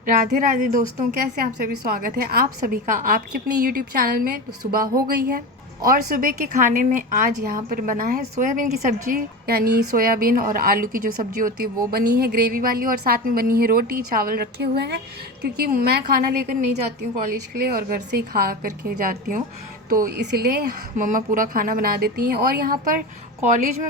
राधे राधे दोस्तों, कैसे आप सभी। स्वागत है आप सभी का आपके अपने यूट्यूब चैनल में। तो सुबह हो गई है और सुबह के खाने में आज यहाँ पर बना है सोयाबीन की सब्जी, यानी सोयाबीन और आलू की जो सब्जी होती है वो बनी है ग्रेवी वाली, और साथ में बनी है रोटी चावल रखे हुए हैं। क्योंकि मैं खाना लेकर नहीं जाती हूँ कॉलेज के लिए और घर से ही खा करके जाती हूँ, तो इसलिए मम्मा पूरा खाना बना देती हैं। और यहाँ पर कॉलेज में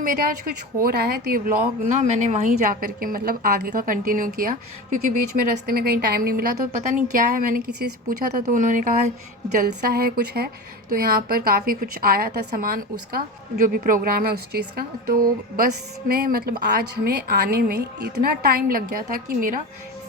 मेरे आज कुछ हो रहा है, तो ये व्लॉग ना मैंने वहीं जा कर के मतलब आगे का कंटिन्यू किया, क्योंकि बीच में रास्ते में कहीं टाइम नहीं मिला। तो पता नहीं क्या है, मैंने किसी से पूछा था तो उन्होंने कहा जलसा है कुछ है। तो यहाँ पर काफ़ी कुछ आया था सामान, उसका जो भी प्रोग्राम है उस चीज़ का। तो बस में मतलब आज हमें आने में इतना टाइम लग गया था कि मेरा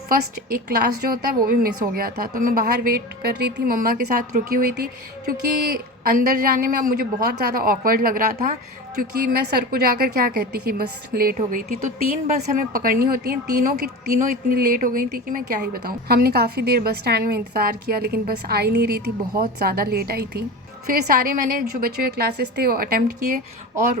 फर्स्ट एक क्लास जो होता है वो भी मिस हो गया था। तो मैं बाहर वेट कर रही थी, मम्मा के साथ रुकी हुई थी, क्योंकि अंदर जाने में अब मुझे बहुत ज़्यादा ऑकवर्ड लग रहा था। क्योंकि मैं सर को जाकर क्या कहती कि बस लेट हो गई थी। तो 3 बस हमें पकड़नी होती हैं, तीनों की तीनों इतनी लेट हो गई थी कि मैं क्या ही बताऊँ। हमने काफ़ी देर बस स्टैंड में इंतज़ार किया, लेकिन बस आ ही नहीं रही थी, बहुत ज़्यादा लेट आई थी। फिर सारे मैंने जो बचे हुए क्लासेस थे वो अटेम्प्ट किए, और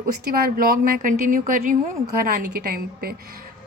उसके बाद ब्लॉग मैं कंटिन्यू कर रही हूँ घर आने के टाइम पे।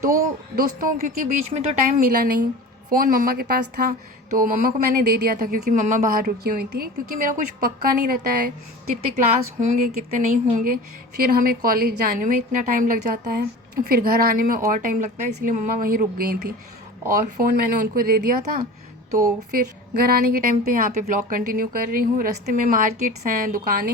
तो दोस्तों क्योंकि बीच में तो टाइम मिला नहीं, फ़ोन मम्मा के पास था तो मम्मा को मैंने दे दिया था, क्योंकि मम्मा बाहर रुकी हुई थी। क्योंकि मेरा कुछ पक्का नहीं रहता है कितने क्लास होंगे कितने नहीं होंगे, फिर हमें कॉलेज जाने में इतना टाइम लग जाता है, फिर घर आने में और टाइम लगता है, इसलिए मम्मा वहीं रुक गई थी और फ़ोन मैंने उनको दे दिया था। तो फिर घर आने के टाइम पे यहाँ पे ब्लॉग कंटिन्यू कर रही हूँ। रास्ते में मार्केट्स हैं, दुकानें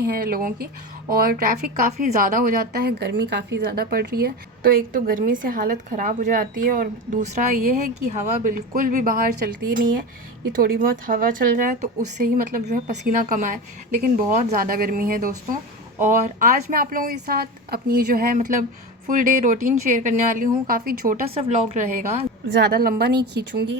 हैं लोगों की, और ट्रैफिक काफ़ी ज़्यादा हो जाता है, गर्मी काफ़ी ज़्यादा पड़ रही है। तो एक तो गर्मी से हालत ख़राब हो जाती है, और दूसरा ये है कि हवा बिल्कुल भी बाहर चलती ही नहीं है। ये थोड़ी बहुत हवा चल जाए तो उससे ही मतलब जो है पसीना कम आए, लेकिन बहुत ज़्यादा गर्मी है दोस्तों। और आज मैं आप लोगों के साथ अपनी जो है मतलब फुल डे रूटीन शेयर करने वाली हूँ। काफ़ी छोटा सा व्लॉग रहेगा, ज़्यादा लंबा नहीं खींचूँगी,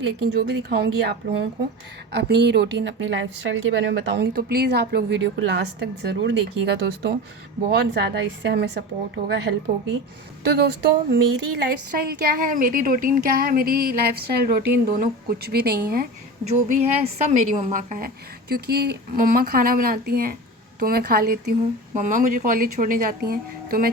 लेकिन जो भी दिखाऊँगी आप लोगों को अपनी रूटीन अपनी लाइफस्टाइल के बारे में बताऊँगी। तो प्लीज़ आप लोग वीडियो को लास्ट तक ज़रूर देखिएगा दोस्तों, बहुत ज़्यादा इससे हमें सपोर्ट होगा, हेल्प होगी। तो दोस्तों मेरी लाइफस्टाइल क्या है, मेरी रूटीन क्या है, मेरी लाइफस्टाइल रूटीन दोनों कुछ भी नहीं है। जो भी है सब मेरी मम्मा का है, क्योंकि मम्मा खाना बनाती हैं तो मैं खा लेती हूँ, मम्मा मुझे कॉलेज छोड़ने जाती हैं तो मैं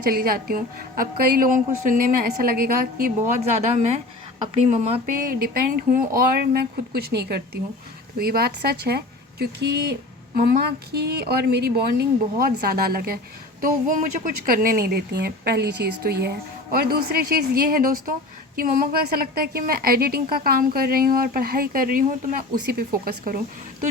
चली जाती हूँ। अब कई लोगों को सुनने में ऐसा लगेगा कि बहुत ज़्यादा मैं अपनी मम्मा पे डिपेंड हूँ और मैं खुद कुछ नहीं करती हूँ, तो ये बात सच है। क्योंकि मम्मा की और मेरी बॉन्डिंग बहुत ज़्यादा अलग है, तो वो मुझे कुछ करने नहीं देती हैं, पहली चीज़ तो ये है। और दूसरी चीज़ ये है दोस्तों कि मम्मा को ऐसा लगता है कि मैं एडिटिंग का काम कर रही हूँ और पढ़ाई कर रही हूँ, तो मैं उसी पे फोकस करूँ। तो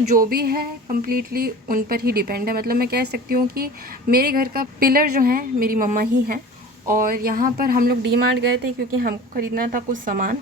जो भी है कम्प्लीटली उन पर ही डिपेंड है। मतलब मैं कह सकती हूँ कि मेरे घर का पिलर जो है मेरी मम्मा ही हैं। और यहाँ पर हम लोग डी मार्ट गए थे क्योंकि हमको ख़रीदना था कुछ सामान,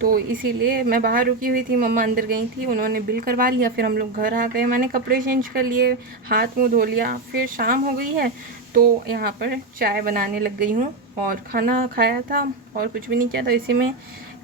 तो इसीलिए मैं बाहर रुकी हुई थी, मम्मा अंदर गई थी, उन्होंने बिल करवा लिया, फिर हम लोग घर आ गए। मैंने कपड़े चेंज कर लिए, हाथ मुँह धो लिया, फिर शाम हो गई है तो यहाँ पर चाय बनाने लग गई हूँ। और खाना खाया था और कुछ भी नहीं किया था, इसी में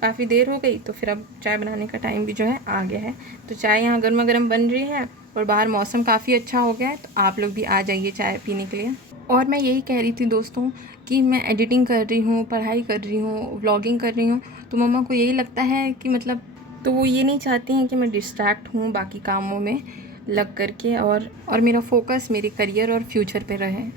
काफ़ी देर हो गई, तो फिर अब चाय बनाने का टाइम भी जो है आ गया है। तो चाय यहाँ गर्मा गर्म बन रही है और बाहर मौसम काफ़ी अच्छा हो गया है, तो आप लोग भी आ जाइए चाय पीने के लिए। और मैं यही कह रही थी दोस्तों कि मैं एडिटिंग कर रही हूँ, पढ़ाई कर रही हूँ, व्लॉगिंग कर रही हूँ, तो मम्मा को यही लगता है कि मतलब, तो वो ये नहीं चाहती हैं कि मैं डिस्ट्रैक्ट हूँ बाकी कामों में लग करके, और मेरा फोकस मेरे करियर और फ्यूचर पे रहे।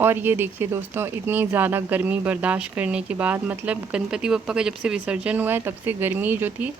और ये देखिए दोस्तों, इतनी ज़्यादा गर्मी बर्दाश्त करने के बाद, मतलब गणपति बप्पा का जब से विसर्जन हुआ है तब से गर्मी जो थी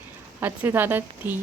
हद से ज़्यादा थी।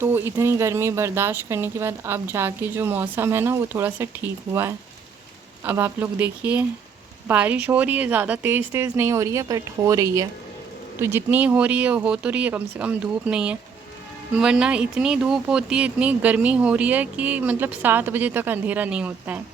तो इतनी गर्मी बर्दाश्त करने के बाद अब जाके जो मौसम है ना वो थोड़ा सा ठीक हुआ है। अब आप लोग देखिए, बारिश हो रही है, ज़्यादा तेज़ तेज़ नहीं हो रही है बट हो रही है। तो जितनी हो रही है हो तो रही है, कम से कम धूप नहीं है, वरना इतनी धूप होती है, इतनी गर्मी हो रही है कि मतलब 7 बजे तक अंधेरा नहीं होता है।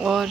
और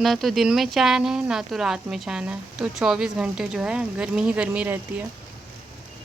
ना तो दिन में चैन है ना तो रात में चैन है, तो 24 घंटे जो है गर्मी ही गर्मी रहती है।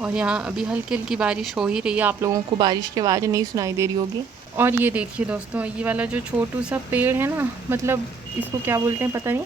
और यहाँ अभी हल्की हल्की बारिश हो ही रही है, आप लोगों को बारिश की आवाज़ नहीं सुनाई दे रही होगी। और ये देखिए दोस्तों, ये वाला जो छोटू सा पेड़ है ना, मतलब इसको क्या बोलते हैं पता नहीं,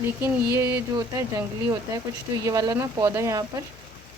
लेकिन ये जो होता है जंगली होता है कुछ, तो ये वाला ना पौधा यहाँ पर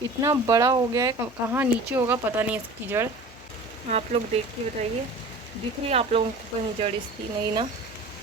इतना बड़ा हो गया है, कहाँ नीचे होगा पता नहीं इसकी जड़। आप लोग देख के बताइए, दिख रही है आप लोगों को कहीं जड़ इसकी? नहीं ना।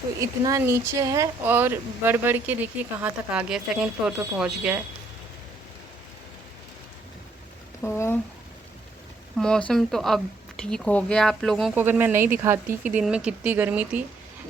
तो इतना नीचे है और बढ़ बढ़ के देखिए कहाँ तक आ गया, 2nd फ्लोर पे पहुँच गया है। तो मौसम तो अब ठीक हो गया। आप लोगों को अगर मैं नहीं दिखाती कि दिन में कितनी गर्मी थी,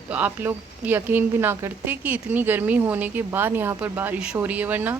तो आप लोग यकीन भी ना करते कि इतनी गर्मी होने के बाद यहाँ पर बारिश हो रही है, वरना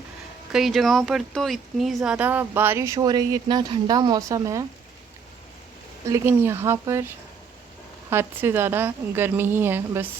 कई जगहों पर तो इतनी ज़्यादा बारिश हो रही है, इतना ठंडा मौसम है, लेकिन यहाँ पर हद से ज़्यादा गर्मी ही है। बस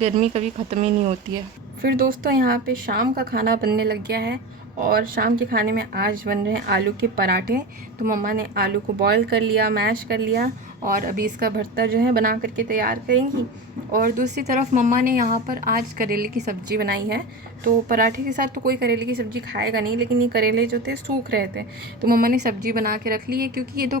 गर्मी कभी ख़त्म ही नहीं होती है। फिर दोस्तों यहाँ पे शाम का खाना बनने लग गया है और शाम के खाने में आज बन रहे हैं आलू के पराठे। तो मम्मा ने आलू को बॉईल कर लिया, मैश कर लिया और अभी इसका भरता जो है बना करके तैयार करेंगी। और दूसरी तरफ मम्मा ने यहाँ पर आज करेले की सब्ज़ी बनाई है। तो पराठे के साथ तो कोई करेले की सब्ज़ी खाएगा नहीं, लेकिन ये करेले जो थे सूख रहे थे, तो मम्मा ने सब्ज़ी बना के रख ली है क्योंकि ये तो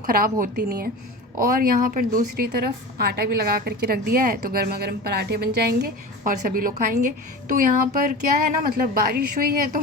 ख़राब होती नहीं है। और यहाँ पर दूसरी तरफ आटा भी लगा करके रख दिया है, तो गर्मा गर्म पराठे बन जाएंगे और सभी लोग खाएंगे। तो यहाँ पर क्या है ना, मतलब बारिश हुई है तो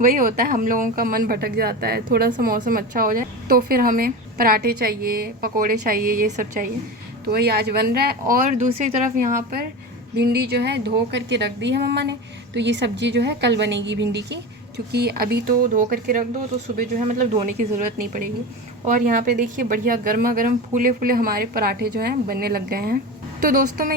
वही होता है, हम लोगों का मन भटक जाता है। थोड़ा सा मौसम अच्छा हो जाए तो फिर हमें पराठे चाहिए, पकोड़े चाहिए, ये सब चाहिए। तो वही आज बन रहा है। और दूसरी तरफ यहाँ पर भिंडी जो है धो करके रख दी है मम्मा ने। तो ये सब्ज़ी जो है कल बनेगी भिंडी की, क्योंकि अभी तो धो करके रख दो तो सुबह जो है मतलब धोने की ज़रूरत नहीं पड़ेगी। और यहाँ पे देखिए बढ़िया गर्मा गर्म फूले फूले हमारे पराठे जो हैं बनने लग गए हैं। तो दोस्तों मैं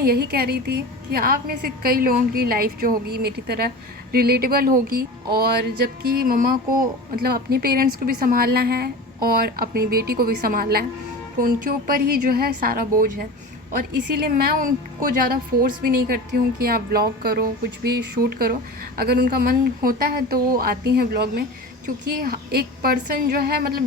यही कह रही थी कि आप में से कई लोगों की लाइफ जो होगी मेरी तरह रिलेटेबल होगी, और जबकि मम्मा को मतलब अपने पेरेंट्स को भी संभालना है और अपनी बेटी को भी संभालना है, तो उनके ऊपर ही जो है सारा बोझ है। और इसीलिए मैं उनको ज़्यादा फोर्स भी नहीं करती हूँ कि आप व्लॉग करो, कुछ भी शूट करो। अगर उनका मन होता है तो वो आती हैं व्लॉग में, क्योंकि एक पर्सन जो है मतलब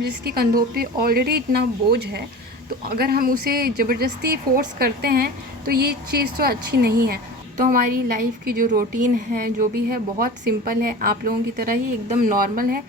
जिसके कंधों पे ऑलरेडी इतना बोझ है, तो अगर हम उसे ज़बरदस्ती फोर्स करते हैं तो ये चीज़ तो अच्छी नहीं है। तो हमारी लाइफ की जो रूटीन है जो भी है बहुत सिंपल है, आप लोगों की तरह ही एकदम नॉर्मल है,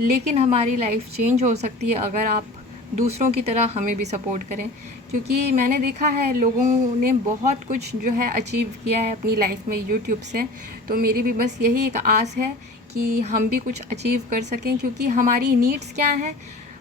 लेकिन हमारी लाइफ चेंज हो सकती है अगर आप दूसरों की तरह हमें भी सपोर्ट करें। क्योंकि मैंने देखा है लोगों ने बहुत कुछ जो है अचीव किया है अपनी लाइफ में यूट्यूब से। तो मेरी भी बस यही एक आस है कि हम भी कुछ अचीव कर सकें, क्योंकि हमारी नीड्स क्या हैं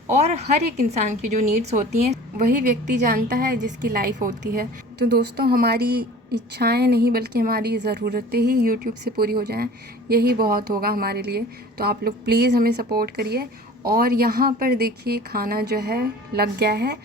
और हर एक इंसान की जो नीड्स होती हैं वही व्यक्ति जानता है जिसकी लाइफ होती है। तो दोस्तों हमारी इच्छाएं नहीं बल्कि हमारी ज़रूरतें ही यूट्यूब से पूरी हो जाएं, यही बहुत होगा हमारे लिए। तो आप लोग प्लीज़ हमें सपोर्ट करिए। और यहाँ पर देखिए खाना जो है लग गया है।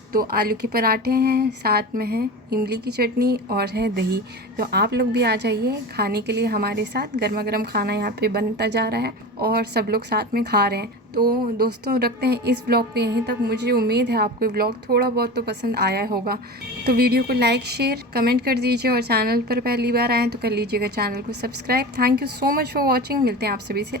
तो आलू के पराठे हैं, साथ में है इमली की चटनी और है दही। तो आप लोग भी आ जाइए खाने के लिए हमारे साथ। गर्मा गर्म खाना यहाँ पे बनता जा रहा है और सब लोग साथ में खा रहे हैं। तो दोस्तों रखते हैं इस ब्लॉग पे यहीं तक। मुझे उम्मीद है आपको ब्लॉग थोड़ा बहुत तो पसंद आया होगा। तो वीडियो को लाइक, शेयर, कमेंट कर दीजिए और चैनल पर पहली बार आएँ तो कर लीजिएगा चैनल को subscribe. Thank you so much for watching. मिलते हैं आप सभी से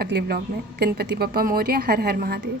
अगले ब्लॉग में। गणपति बप्पा मोरया। हर हर महादेव।